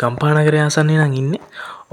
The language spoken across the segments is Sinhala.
ගම්පානගරය ආසන්නේ නම් ඉන්නේ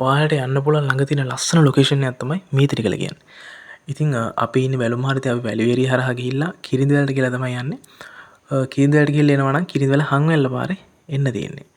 ඔයාලට යන්න පුළුවන් ළඟ තියෙන ලස්සන ලොකේෂන් එකක් තමයි මීතිරිගල කියන්නේ. ඉතින් අපි ඉන්නේ වැලුම්හාරදී අපි වැලිවේරිය හරහා ගිහිල්ලා කිරිඳිවැලට කියලා තමයි යන්නේ. කිරිඳිවැලට ගිහිල්ලා එනවා නම් කිරිඳිවැල හංවැල්ල පාරේ එන්න තියෙන්නේ.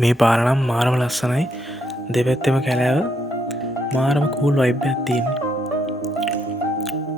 මේ පාර නම් මාරම ලස්සනයි. දෙපැත්තෙම කැලෑව මාරම කූල් වයිබ් එකක් තියෙන්නේ.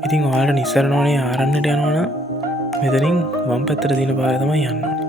ඉතින් ඔයාලට නිස්සරණවනේ ආරණ්‍යයට යනවා නම් මෙතනින් වම් පැත්තට තියෙන පාරේ තමයි යන්න ඕනේ.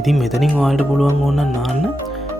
ඉතින් මෙතනින් ඔයාලට පුළුවන් ඕන නම් නාන්න.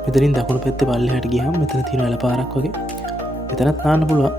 මෙතනින් දකුණු පැත්තේ පල්ලෙහාට ගියාම මෙතන තියෙන ඇල පාරක් වගේ. එතනත් නාන්න පුළුවන්.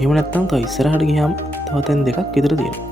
එහෙම නැත්නම් තව ඉස්සරහට ගියාම තව තැන් දෙකක් විතර තියෙනවා.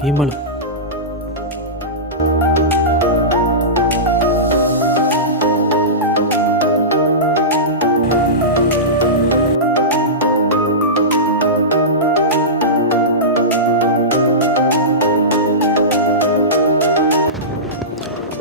ගිහින් බලමු.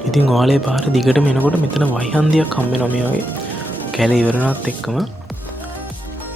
ඉතින් ඔයාලේ පාර දිගටම එනකොට මෙතන වයිහන්දියක් හම්බ වෙනවා මේ වගේ. කැලේ ඉවරනවත් එක්කම.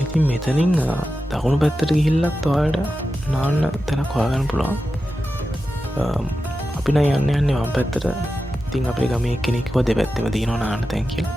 ඉතින් මෙතනින් දකුණු පැත්තට ගිහිල්ලත් ඔයාලට නාන්න තැනක් හොයාගන්න පුළුවන්. අපි නම් යන්නේ වම් පැත්තට. ඉතින් අපේ ගමේ කෙනෙක් කිව්වා දෙපැත්තෙම තියෙනවා නාන්න තැන් කියලා.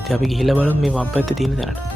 ඉතින් අපි ගිහිල්ලා බලමු මේ වම් පැත්තේ තියෙන තැනට.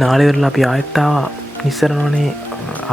නාලෙවරලා අපි ආයෙත් ආවා නිස්සරණවනේ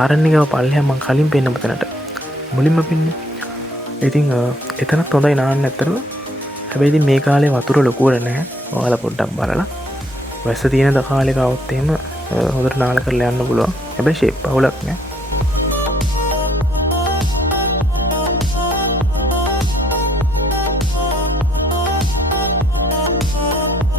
ආරණ්‍යගම පල්ලෙහා මං කලින් පෙන්නපු තැනට මුලින්ම පෙන්නේ. ඉතින් එතනත් හොඳයි නාන්න ඇත්තටම. හැබැයි ඉතින් මේ කාලේ වතුර ලොකුවට නැහැ. ඔයාලා පොඩ්ඩක් බලලා වැස්ස තියෙන කාලෙක આવොත් එහෙම හොඳට නාල කරලා යන්න පුළුවන්. හැබැයි ෂේප් අවුලක් නැහැ.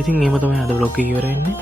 ඉතින් එහෙම තමයි අද vlog එක ඉවර වෙන්නේ.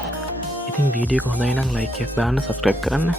ඉතින් වීඩියෝ එක හොඳයි නම් like එකක් දාන්න, subscribe කරන්න.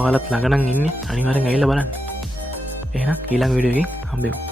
ඔයාලත් ළඟ නම් ඉන්නේ අනිවාර්යෙන් ඇවිල්ලා බලන්න. එහෙනම් ඊළඟ වීඩියෝ එකකින් හම්බෙමු.